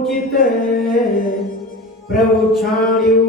उचित प्रभु छाण्यु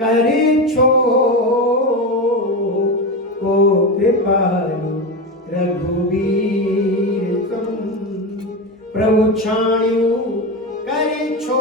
करी छो को कृपालु रघुवीर तुम। प्रभु छाण्यु करी छो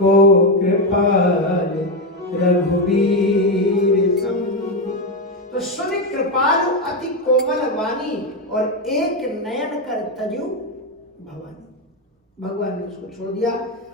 को कृपाल रघुवीर तुम। तो सुन कृपालु अति कोमल वाणी और एक नयन कर तजु भवानी। भगवान ने उसको छोड़ दिया।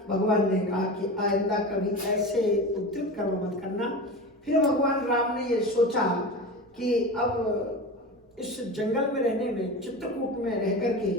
भगवान ने कहा कि आइंदा कभी ऐसे उद्धृत कर्म मत करना। फिर भगवान राम ने ये सोचा कि अब इस जंगल में रहने में, चित्रकूट में रह करके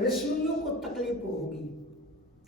ऋषियों को तकलीफ होगी,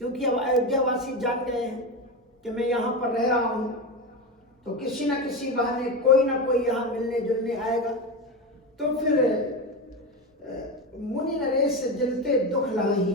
क्योंकि अब अयोध्यावासी जान गए हैं कि मैं यहाँ पर रह रहा हूँ, तो किसी न किसी बहाने कोई ना कोई यहाँ मिलने जुलने आएगा। तो फिर मुनि नरेश जलते दुख लाही।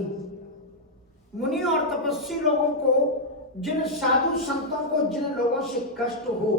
मुनि और तपस्वी लोगों को, जिन साधु संतों को जिन लोगों से कष्ट हो,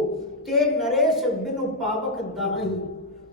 ते नरेश बिनु पावक दाही।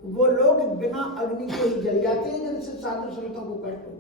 वो लोग बिना अग्नि के ही जल जाते हैं जिनसे साधु संतों को कष्ट हो।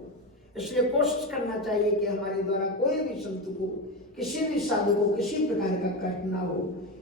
इसलिए कोशिश करना चाहिए कि हमारे द्वारा कोई भी संत को, किसी भी साधु को किसी प्रकार का कष्ट ना हो।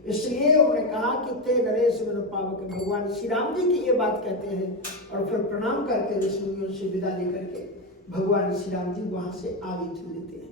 इसलिए उन्होंने कहा कि ते नरेश बिनु पावक। भगवान श्री राम जी की ये बात कहते हैं और फिर प्रणाम करके ऋषियों से विदा लेकर के भगवान श्री राम जी वहां से आगे चल लेते हैं।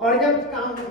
और जब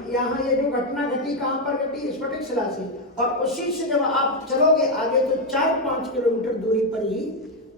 यहाँ ये जो घटना घटी, कहाँ पर घटी? स्फटिक शिला से। और उसी से जब आप चलोगे आगे तो 4-5 किलोमीटर दूरी पर ही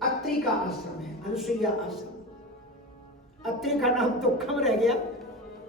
अत्रि का आश्रम है, अनुसुईया आश्रम। अत्रि का नाम तो कम रह गया,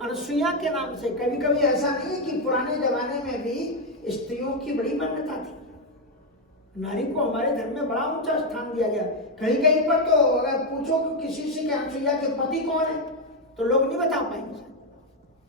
अनुसुईया के नाम से। कभी कभी ऐसा नहीं है कि पुराने जमाने में भी स्त्रियों की बड़ी मान्यता थी। नारी को हमारे धर्म में बड़ा ऊंचा स्थान दिया गया। कहीं कहीं पर तो अगर पूछो कि किसी से कि अनुसुईया के पति कौन है, तो लोग नहीं बता पाएंगे।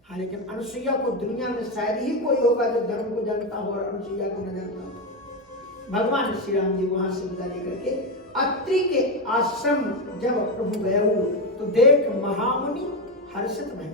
हाँ, लेकिन अनुसुईया को दुनिया में शायद ही कोई होगा जो धर्म को जानता हो और अनुसुईया को न जानता हो। भगवान श्री राम जी वहां से विदा लेकर के अत्रि के आश्रम जब प्रभु गए हो, तो देख महामुनि हर्षित भय।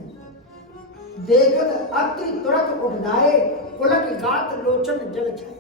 देखत अत्रि तुरंत उठ जाए, पुलक गात लोचन जल छाए।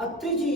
अत्रि जी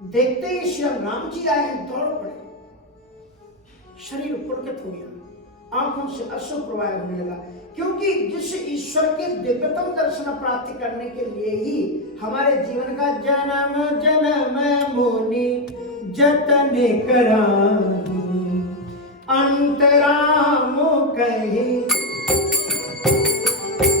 देखते ही श्री राम जी आए, दौड़ पड़े। शरीर पुलकित हो गया, आंखों से अश्रु प्रवाह होने लगा, क्योंकि जिस ईश्वर के दिव्यतम दर्शन प्राप्त करने के लिए ही हमारे जीवन का जन्म जन्म मुनि जतन कराही, अंतराम कही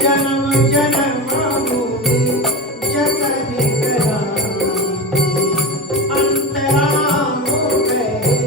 जन्म जन्म मुनि जतन कराही, अंतराम कही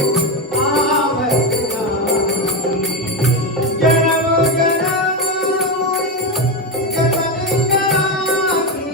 आवत नाही। जन्म जन्म मुनि जतन कराही,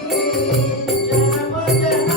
जन्म जन्म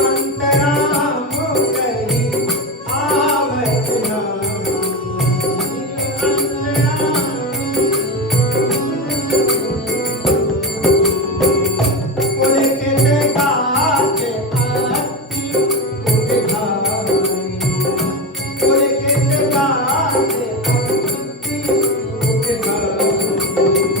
अंतराम कही आवत नाही।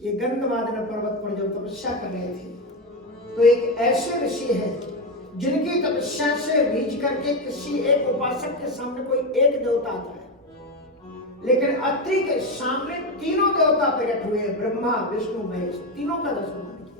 ये गंधमादन पर्वत पर जब तपस्या कर रहे थे, तो एक ऐसे ऋषि है जिनकी तपस्या से रीझ करके किसी एक उपासक के सामने कोई एक देवता आता है, लेकिन अत्रि के सामने तीनों देवता प्रकट हुए, ब्रह्मा विष्णु महेश, तीनों का दर्शन किया।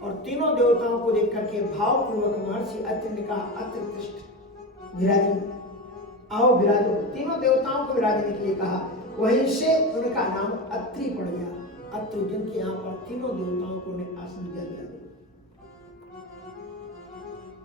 और तीनों देवताओं को देख करके भावपूर्वक महर्षि अत्रि ने कहा, अत्रि तिष्ठ, विराजी, आओ विराजो। तीनों देवताओं को विराजने के लिए कहा, वहीं से उनका नाम अत्रि पड़ गया। अत्रि, जिनके यहाँ पर तीनों देवताओं को आसन दिया गया।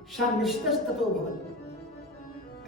सा निष्ठस्ततो भवति,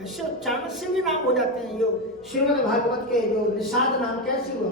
ऐसे उच्चारण से भी नाम हो जाते हैं। जो श्रीमद् भागवत के जो निषाद नाम कैसे हुआ,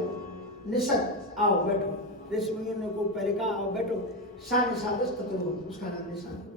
निषद, आओ बैठो, ऋषि मुनियों ने को पहले कहा आओ बैठो, सा निषादस ततो, उसका नाम निषाद हो गया।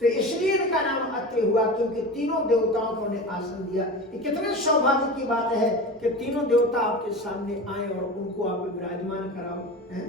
तो इसलिए इनका नाम अत्रि हुआ, क्योंकि तीनों देवताओं को उन्हें आसन दिया। ये कितने सौभाग्य की बात है कि तीनों देवता आपके सामने आए और उनको आप विराजमान कराओ, हैं?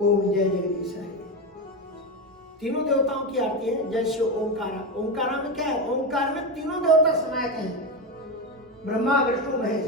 ओम जय जगदीश हरे। तीनों देवताओं की आरती है, जैसे ओंकारा। ओंकारा में क्या है, ओंकार में तीनों देवता समाये हैं, ब्रह्मा विष्णु महेश।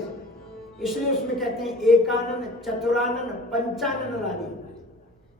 इसलिए उसमें कहते हैं एकानन चतुरानन पंचानन रानी।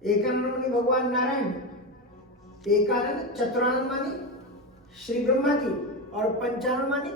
एकानन मानी भगवान नारायण, एकानन चतुरानन मानी श्री ब्रह्मा जी, और पंचानन मानी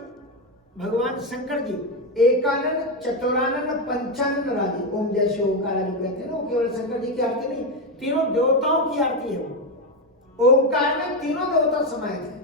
भगवान शंकर जी। एकानन चतुरानन पंचानन राजी। ओम जैसे ओंकारा जो कहते हैं ना, वो केवल शंकर जी की आरती नहीं, तीनों देवताओं की आरती है वो। ओंकार में तीनों देवता समाये थे,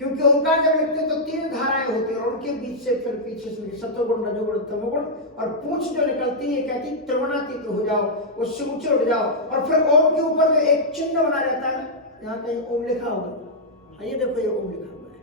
क्योंकि ओंकार जब लिखते हैं तो तीन धाराएं होती हैं, और उनके बीच से फिर पीछे से सत्वगुण रजोगुण तमोगुण, और पूंछ जो निकलती है कहती है त्रिगुणातीत हो जाओ, उससे ऊंचे उठ जाओ। और फिर ओम के ऊपर में एक चिन्ह बना रहता है, यहाँ कहीं ओम लिखा होगा, ये देखो ये ओम लिखा हुआ है,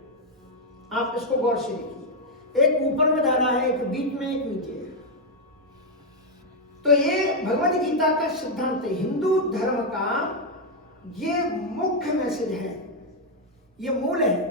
आप इसको गौर से देखिए। एक ऊपर में धारा है, एक बीच में, एक नीचे है। तो ये भगवद गीता का सिद्धांत है, हिंदू धर्म का ये मुख्य मैसेज है, ये मूल है।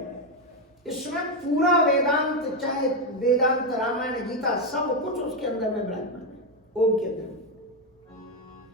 इसमें पूरा वेदांत, चाहे वेदांत रामायण गीता, सब कुछ उसके अंदर में विराजमान है, ओम के अंदर।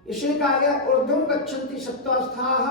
इसलिए कहा गया ऊर्ध्वं गच्छन्ति सत्त्वास्थाः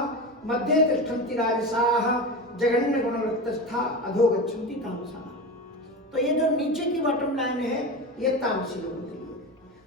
मध्ये तिष्ठन्ति राजसाः जघन्य गुणवृत्तस्थाः अधो गच्छन्ति तामसाः। तो ये जो नीचे की बॉटम लाइन है, ये तामसी लोगों के लिए।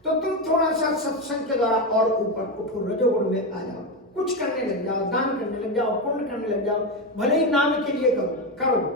तो तुम थोड़ा सा सत्संग के द्वारा और ऊपर उठो, रजोगुण में आ जाओ, कुछ करने लग जाओ, दान करने लग जाओ, पुण्य करने लग जाओ, भले ही नाम के लिए करो,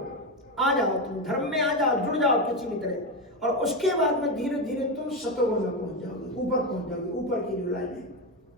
आ जाओ, तुम धर्म में आ जाओ, जुड़ जाओ किसी भी तरह। और उसके बाद में धीरे धीरे तुम सतोगुण में पहुंच जाओगे, ऊपर पहुंच जाओगे, ऊपर की जो लाइन है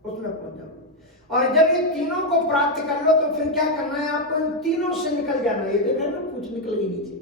उसमें पहुंच जाओगे। और जब ये तीनों को प्राप्त कर लो तो फिर क्या करना है आपको, इन तीनों से निकल जाना है। ये देखा ना, पूंछ निकल गई नीचे।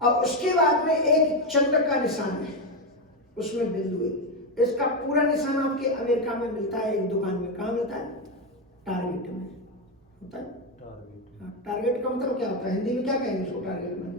और उसके बाद में एक चंद्र का निशान है, उसमें बिंदु है। इसका पूरा निशान आपके अमेरिका में मिलता है, एक दुकान में। कहाँ मिलता है? टारगेट में होता है। टारगेट का मतलब क्या होता है, हिंदी में क्या कहेंगे उसको? टारगेट में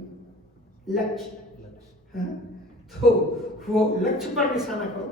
लक्ष्य। हाँ, तो वो लक्ष्य पर निशाना करो।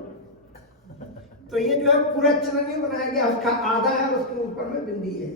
तो ये जो है पूरा चंद्र नहीं बनाया गया, उसका आधा है, उसके ऊपर में बिंदी है।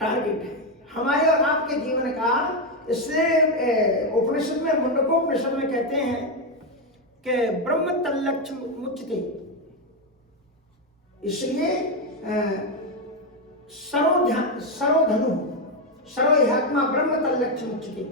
टारगेट है हमारे और आपके जीवन का। इसलिए उपनिषद में, मुंडकोपनिषद में कहते हैं कि ब्रह्म तल्लक्ष्य मुच्यते। इसलिए सरोधनु सरोह्यात्मा ब्रह्म तल्लक्ष्य मुच्यते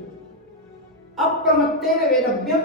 अप्रमत्तेन वेदव्यम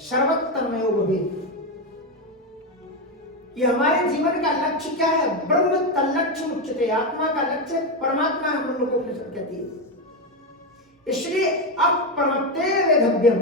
सर्वतन्मयो भवेत्। ये हमारे जीवन का लक्ष्य क्या है? ब्रह्म तल्लक्ष्य मुच्यते, आत्मा का लक्ष्य परमात्मा है, हम लोगों को उपनिषद कहती है। इसलिए अप्रमत्तेन वेदव्यम,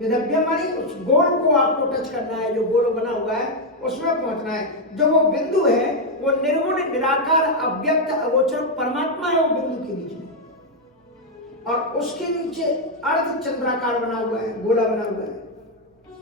वेदव्यम मानी उस गोल को आपको टच करना है, जो गोल बना हुआ है उसमें पहुंचना है। जो वो बिंदु है वो निर्गुण निराकार अव्यक्त अगोचर परमात्मा है, वो बिंदु के बीच में। और उसके नीचे अर्ध चंद्राकार बना हुआ है, गोला बना हुआ है।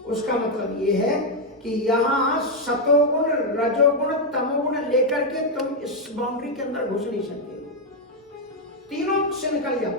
उसका मतलब ये है कि यहाँ सतोगुण रजोगुण तमोगुण लेकर के तुम इस बाउंड्री के अंदर घुस नहीं सकते। तीनों से निकल जाओ,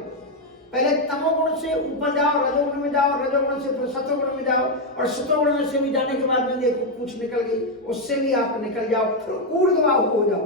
पहले तमोगुण से ऊपर जाओ, रजोगुण में जाओ, रजोगुण से फिर सतोगुण में जाओ, और सतोगुण में से भी जाने के बाद में देखो पूंछ निकल गई, उससे भी आप निकल जाओ, फिर ऊर्ध्वबाहु हो जाओ।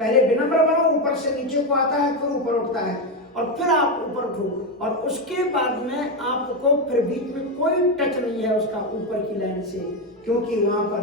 पहले विनम्र बनो, ऊपर से नीचे को आता है, फिर ऊपर उठता है, और फिर आप ऊपर उठो। और उसके बाद में आपको फिर बीच में कोई टच नहीं है उसका ऊपर की लाइन से, क्योंकि वहां पर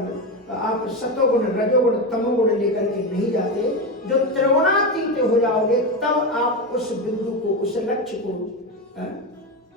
आप सतोगुण रजोगुण तमोगुण लेकर के नहीं जाते। जो त्रिगुणातीत हो जाओगे तब आप उस बिंदु को, उस लक्ष्य को,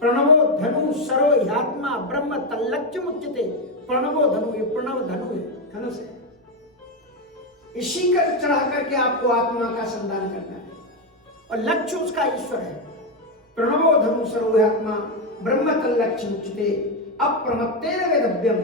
प्रणवो धनु सरो ह्यात्मा ब्रह्म तल्लक्ष्य मुच्यते। प्रणवो धनु, ये प्रणव धनु है, धनुष है। इसी का चढ़ा करके आपको आत्मा का संधान करना है, और लक्ष्य उसका ईश्वर है। प्रणवो धनु सरो ह्यात्मा ब्रह्म तल्लक्ष्य मुच्यते अप्रमत्तेन वेदव्यम।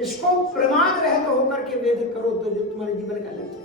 इसको प्रमाद रहित होकर के वेद करो तो जो तुम्हारे जीवन का लक्ष्य है।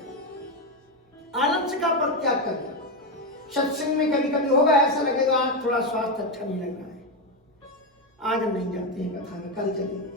आलस्य का परित्याग करके सत्संग में कभी कभी होगा ऐसा लगेगा आज थोड़ा स्वास्थ्य अच्छा नहीं लग रहा है, आज नहीं जाते हैं कथा में, कल चलेंगे,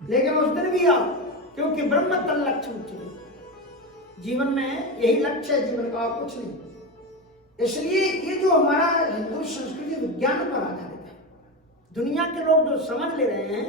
लेकिन उस दिन भी आओ, क्योंकि ब्रह्म तल्लक्ष्य मुच्यते। जीवन में यही लक्ष्य है जीवन का, और कुछ नहीं। इसलिए ये जो हमारा हिंदू संस्कृति विज्ञान पर आधारित है, दुनिया के लोग जो समझ ले रहे हैं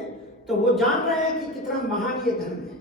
तो वो जान रहे हैं कि कितना महान ये धर्म है।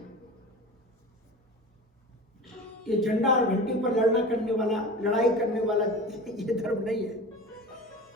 ये झंडा और घंटी पर लड़ाई करने वाला ये धर्म नहीं है।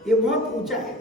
ये बहुत ऊंचा है,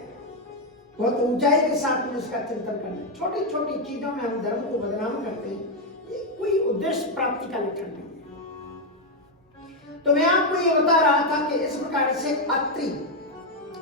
बहुत ऊंचाई के साथ में इसका चिंतन करना है। छोटी छोटी चीजों में हम धर्म को बदनाम करते हैं, ये कोई उद्देश्य प्राप्ति का लक्षण नहीं है। तो मैं आपको ये बता रहा था कि इस प्रकार से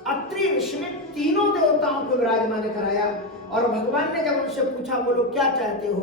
अत्रि ऋषि ने तीनों देवताओं को विराजमान कराया और भगवान ने जब उनसे पूछा बोलो क्या चाहते हो,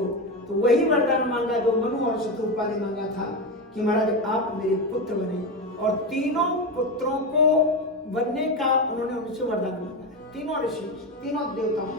तो वही वरदान मांगा जो मनु और शत्रुपा ने मांगा था कि महाराज आप मेरे पुत्र बने। और तीनों पुत्रों को बनने का उन्होंने उनसे वरदान मांगा। तीनों ऋषि, तीनों देवताओं,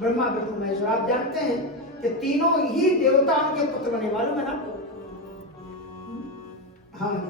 ब्रह्मा विष्णु महेश्वर, आप जानते हैं कि तीनों ही देवताओं के पुत्र बने, मालूम है ना आपको? हाँ,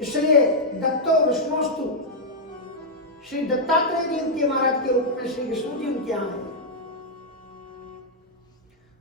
इसलिए दत्तो विष्णुस्तु, श्री दत्तात्रेय जी उनके महाराज के रूप में श्री विष्णु जी उनके यहाँ हैं।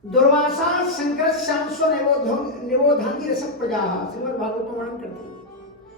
दुर्वासा शंकर श्यामसो निबोधांगी रस प्रजा, श्रीमद् भागवत में वर्णन करते हैं।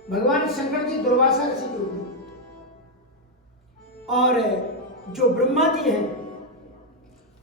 भगवान शंकर जी दुर्वासा ऋषि के रूप में, और जो ब्रह्मा जी हैं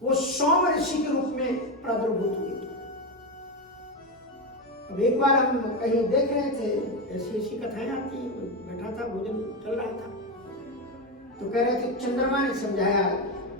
वो सोम ऋषि के रूप में प्रादुर्भूत हुए। अब एक बार हम कहीं देख रहे थे, ऐसी कथाएं आती हैं, बैठा था, भोजन चल रहा था, तो कह रहे थे चंद्रमा ने समझाया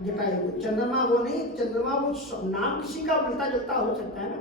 जटायु को। चंद्रमा वो नहीं, चंद्रमा वो नाम किसी का मिलता जुलता हो सकता है ना,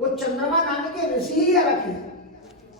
वो चंद्रमा नाम के ऋषि ही अलग है,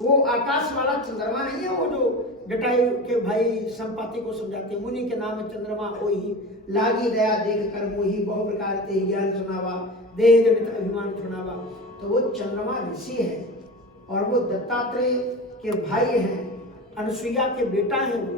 वो आकाश वाला चंद्रमा नहीं है। वो जो जटायु के भाई संपाति को समझाते हैं, मुनि के नाम चंद्रमा होई, लागी दया देख कर मोही, बहु प्रकार ते ज्ञान सुनावा, देह जनित अभिमान सुनावा। तो वो चंद्रमा ऋषि है और वो दत्तात्रेय के भाई हैं, अनुसुईया के बेटा हैं। वो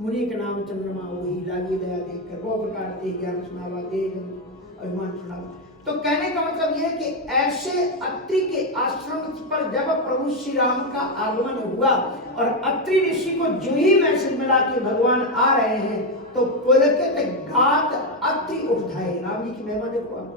मुनि के नाम चंद्रमा वही, लागी दया देख कर बहु प्रकार ते ज्ञान सुनावा, देह जनित अभिमान सुनावा। तो कहने का मतलब यह है कि ऐसे अत्रि के आश्रम पर जब प्रभु श्री राम का आगमन हुआ और अत्रि ऋषि को जो ही मैसेज मिला कि भगवान आ रहे हैं, तो पुलकित घात अत्रि उठाए। राम जी की महिमा देखो आप,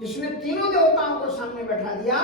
जिसने तीनों देवताओं को सामने बैठा दिया,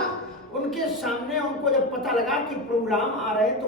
उनके सामने उनको जब पता लगा कि प्रभु राम आ रहे हैं, तो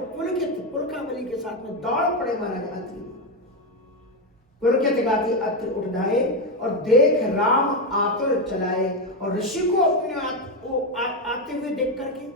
पुलकावली के साथ में दौड़ पड़े महाराज अत्रि। पुलकित गाती अत्रि उठाए और देख राम आतुर चलाए। और ऋषि को अपने आते हुए देख करके,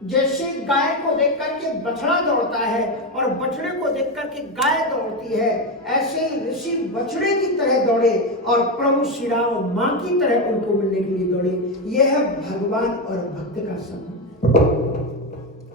जैसे गाय को देख करके बछड़ा दौड़ता है और बछड़े को देख करके गाय दौड़ती है, ऐसे ही ऋषि बछड़े की तरह दौड़े और प्रभु श्री राम मां की तरह उनको मिलने के लिए दौड़े। यह है भगवान और भक्त का संबंध।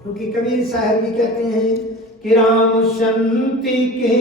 क्योंकि कबीर साहब भी कहते हैं कि राम संति के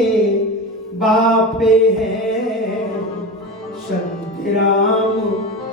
बापे हैं, संत राम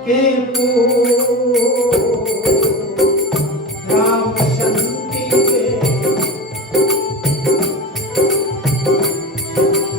के राम संति के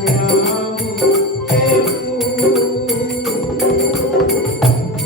राम के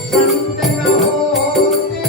संत न होते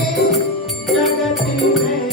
जगत में,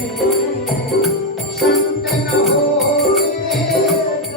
संत न होते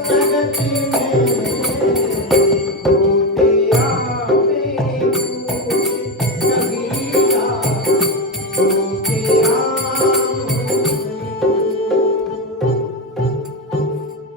जगत में, होते आपे कबीरा, होते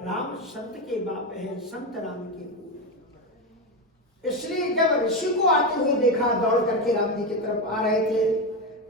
राम संत के बाप है, संत राम के। इसलिए जब ऋषि को आते हुए देखा, दौड़ करके राम जी की तरफ आ रहे थे,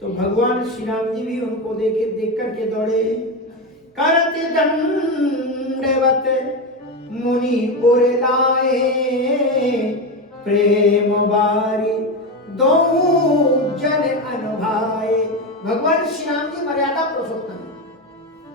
तो भगवान श्री राम जी भी उनको देख करके दौड़े। करति दंडवत मुनि और लाए, प्रेम बारी दो जन अनुभाए। भगवान श्री राम जी मर्यादा पुरुषोत्तम है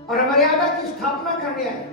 और मर्यादा की स्थापना करने आए।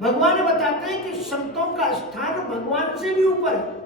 भगवान बताते हैं कि संतों का स्थान भगवान से भी ऊपर है।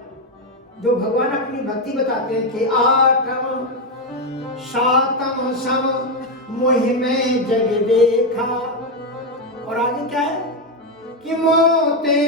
जो भगवान अपनी भक्ति बताते हैं कि आठम सातम सम मोहि में जग देखा, और आगे क्या है कि मोते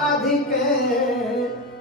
अधिक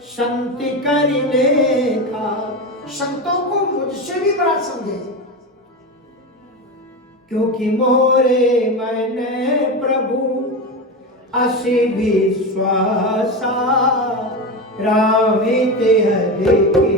संत कर लेखा। संतों को मुझसे भी बड़ा समझे, क्योंकि मोरे मैंने प्रभु असी विश्वासा, राम ते हरे के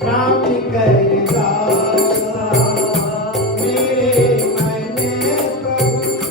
राम कर दासा। मेरे मैंने प्रभु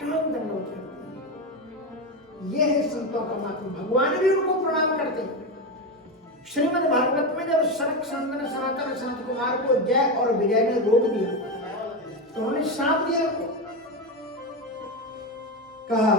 साष्टांग दंडवत करते हैं। यह है संतों का महात्मा, भगवान भी उनको प्रणाम करते हैं। श्रीमद् भागवत में जब सनक सनंदन सनातन सनत कुमार को जय और विजय ने रोक दिया तो उन्होंने श्राप दिया उनको, कहा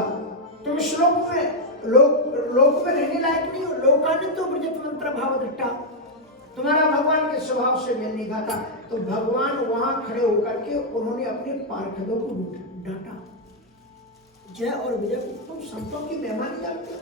तुम श्लोक में लोक में रहने लायक नहीं हो, लोकान्य तो ब्रजत मंत्र भाव दृष्टा, तुम्हारा भगवान के स्वभाव से मेल नहीं खाता। तो भगवान वहां खड़े होकर के उन्होंने अपने पार्षदों को डांटा, जय और विजय को तुम संतों की महिमा नहीं जानते हो।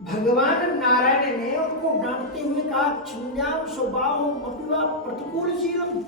भगवान नारायण ने उनको डांटते हुए कहा छिन्याम स्वभाव मपिवा प्रतिकूलशीलम,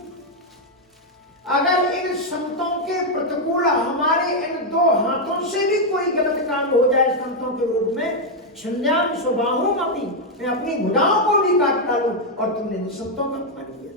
अगर इन संतों के प्रतिकूल हमारे इन दो हाथों से भी कोई गलत काम हो जाए संतों के विरुद्ध में, छिन्याम स्वभाव मपी, मैं अपनी भुजाओं को भी काट डालूं, और तुमने संतों का अपमान किया।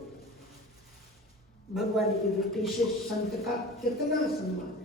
भगवान की दृष्टि से संत का कितना सम्मान है।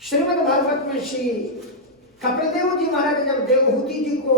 श्रीमद् भागवत में श्री कपिल देव जी महाराज जब देवहूति जी को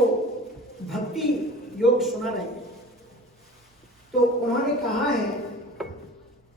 भक्ति योग सुना रहे हैं तो उन्होंने कहा है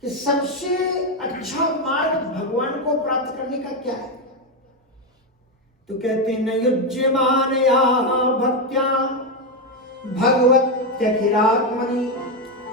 कि सबसे अच्छा मार्ग भगवान को प्राप्त करने का क्या है। तो कहते हैं न युज्यमानया भक्त्या भगवत्यखिलात्मनि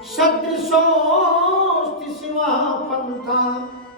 सदृशोऽस्ति शिवा पंथा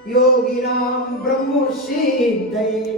योगिनां ब्रह्म सिद्धये।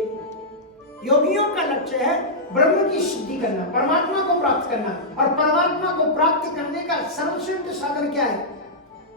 योगियों का लक्ष्य है ब्रह्म की सिद्धि करना, परमात्मा को प्राप्त करना, और परमात्मा को प्राप्त करने का सर्वश्रेष्ठ साधन क्या है।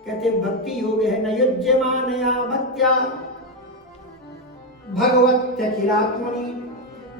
कहते हैं भक्ति योग है। न युज्यमानया भक्त्या भगवत्यखिलात्मनि,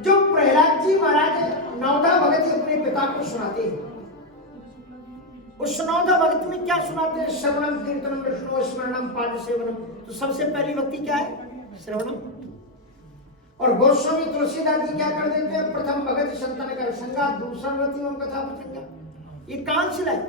जो प्रहलाद जी महाराज नवधा भगत अपने पिता को सुनाते हैं, उस नवधा भगत में क्या सुनाते हैं, श्रवणम कीर्तनम विष्णु स्मरणम पाद सेवनम। तो सबसे पहली भक्ति क्या है, श्रवणम। और गोस्वामी तुलसीदास जी क्या कर देते हैं, प्रथम भगत संतन कर संगा, दूसरा रति ओम कथा प्रसंगा। ये कहां से लाए,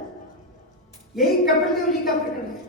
यही कपिल देव जी का प्रकरण है।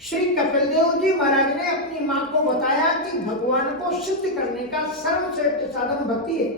श्री कपिल देव जी महाराज ने अपनी मां को बताया कि भगवान को सिद्ध करने का सर्वश्रेष्ठ साधन भक्ति है।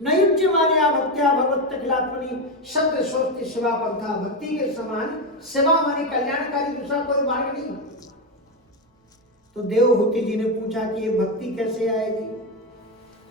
नयुज्यमानया भक्त्या भगवत्यखिलात्मनि सदृशोऽस्ति शिवा पंथा, भक्ति के समान शिवा माने कल्याणकारी दूसरा कोई मार्ग नहीं। तो देवहूति जी ने पूछा कि ये भक्ति कैसे आएगी।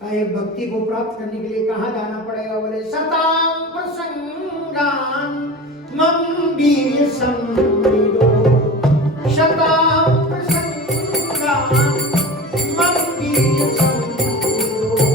कहा ये भक्ति को प्राप्त करने के लिए कहाँ जाना पड़ेगा। बोले सतां प्रसंगान मम वीर्य संविदो, शतां प्रसंगान मम वीर्य संविदो,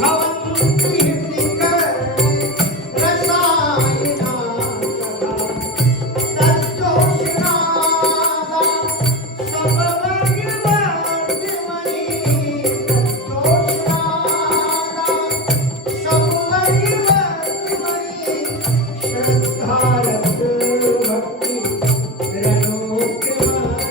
भवन्ति हृदिकर्णे रसायना तथा तज्जोषणादा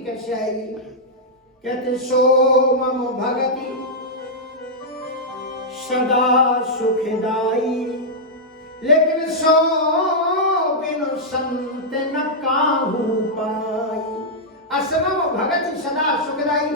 कैसे आएगी। कहते सो मम भगति सदा सुखदाई, लेकिन सो बिनु संत न काहू पाई। असमम भगति सदा सुखदाई,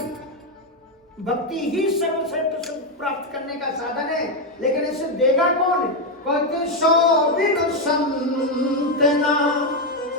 भक्ति ही सर्वश्रेष्ठ सुख प्राप्त करने का साधन है, लेकिन इसे देगा कौन। कहते सो बिनु संत न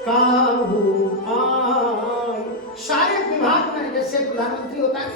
काहू पाई। सारे विभाग में जैसे प्रधानमंत्री होता है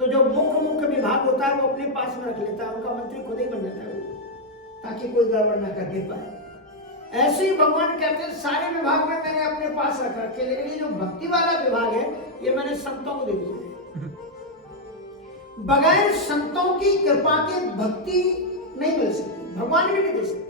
तो जो मुख्य विभाग होता है वो अपने पास में रख लेता है, उनका मंत्री खुद ही बन जाता है वो, ताकि कोई गड़बड़ ना करने पाए। ऐसे ही भगवान कहते हैं सारे विभाग में मैंने अपने पास रख रखे, लेकिन ये जो भक्ति वाला विभाग है ये मैंने संतों को दे दिया है। बगैर संतों की कृपा के भक्ति नहीं मिल सकती, भगवान भी नहीं दे सकते।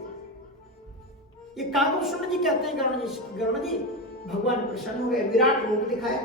ये काकुशुंड जी कहते हैं गरुण जी भगवान प्रसन्न हो गए, विराट रूप दिखाया,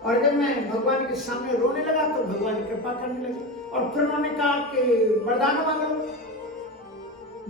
और जब मैं भगवान के सामने रोने लगा तो भगवान कृपा करने लगे, और फिर उन्होंने कहा कि वरदान मांग लो।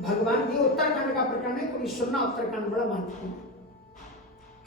भगवान जी उत्तरकांड का प्रकरण है, क्योंकि सुनना उत्तरकांड बड़ा महत्वपूर्ण है।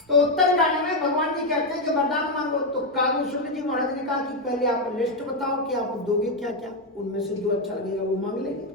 तो उत्तरकांड में भगवान जी कहते हैं कि वरदान मांगो। तो काकुशुंड जी महाराज ने कहा कि पहले आप लिस्ट बताओ कि आप दोगे क्या क्या, उनमें से जो अच्छा लगेगा वो मांग लेंगे।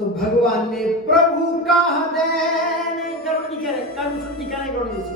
तो भगवान ने प्रभु कहा देन, गरुड़ जी कह रहे, काकुशुंड जी कह रहे गरुड़ जी से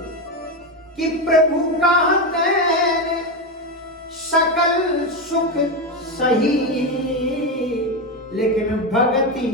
कि प्रभु कहा देन सकल सुख सही, भगति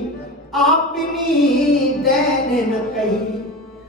आपनी दैन न कही,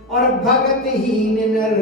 और भगतहीन नर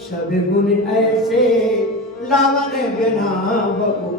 सब गुण ऐसे, लावन बिना बहु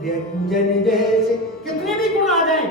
व्यंजन जैसे। कितने भी गुण आ जाएं,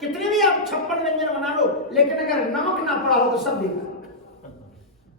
कितने भी आप 56 व्यंजन बना लो, लेकिन अगर नमक ना पड़ा हो तो सब बेकार।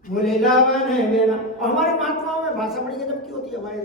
बोले लावन बिना। और हमारे महात्माओं में भाषा बड़ी गजब की होती है। हमारे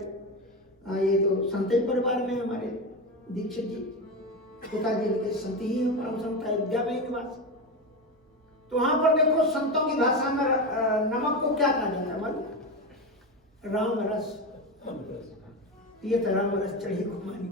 ये तो संत परिवार में हमारे दीक्षित जी पिताजी के संत ही हैं, परम संत अयोध्या में निवास। तो वहां पर देखो संतों की भाषा में नमक को क्या कहा जाता है मालूम? राम रस। ये तो राम रस चढ़ी घुमानी।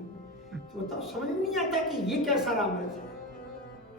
तो बताओ, समझ नहीं आता कि ये कैसा राम रस है।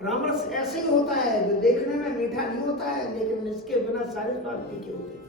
राम रस ऐसे ही होता है जो देखने में मीठा नहीं होता है, लेकिन इसके बिना सारे स्वाद फीके होते हैं।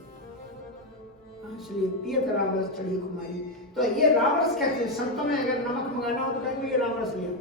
इसलिए पियत राम रस चढ़ी घुमाई। तो ये राम रस कहते हैं। संतों में अगर नमक मंगाना हो तो कहेंगे ये राम रस लिया।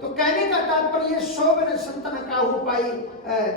तो कहने का तात्पर्य, शोभन संतन का हो पाई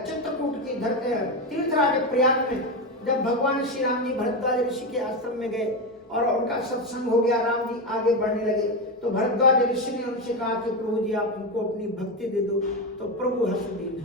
चित्रकूट की धरती तीर्थराज प्रयाग में जब भगवान श्री राम जी भरद्वाज ऋषि के आश्रम में गए और उनका सत्संग हो गया, राम जी आगे बढ़ने लगे, तो भरद्वाज ऋषि ने उनसे कहा कि प्रभु जी आप हमको अपनी भक्ति दे दो। तो प्रभु हंस दिए,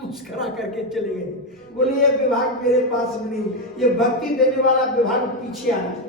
मुस्कुरा करके चले गए। बोले ये विभाग मेरे पास नहीं, ये भक्ति देने वाला विभाग पीछे आ रहा है।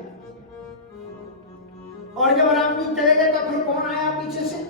और जब राम जी चले गए तो फिर कौन आया पीछे से?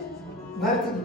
भरत जी।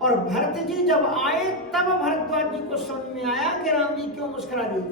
और भरत जी जब आए तब भरद्वाज जी को समझ में आया कि राम जी क्यों मुस्कुरा दिए।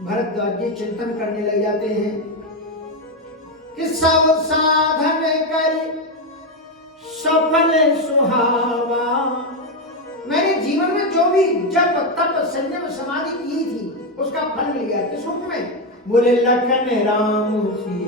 भरद्वाज जी चिंतन करने लग जाते हैं कि सब साधन कर सफल सुहावा। मैंने जीवन में जो भी जप तप संयम समाधि की थी उसका फल मिल गया। किस रूप में? बोले लखन राम सिय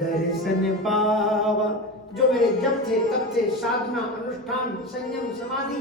दर्शन पावा। जो मेरे जप थे तप थे, साधना अनुष्ठान संयम समाधि,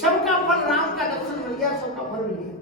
सबका फल राम का दर्शन मिल गया, सबका फल मिल गया।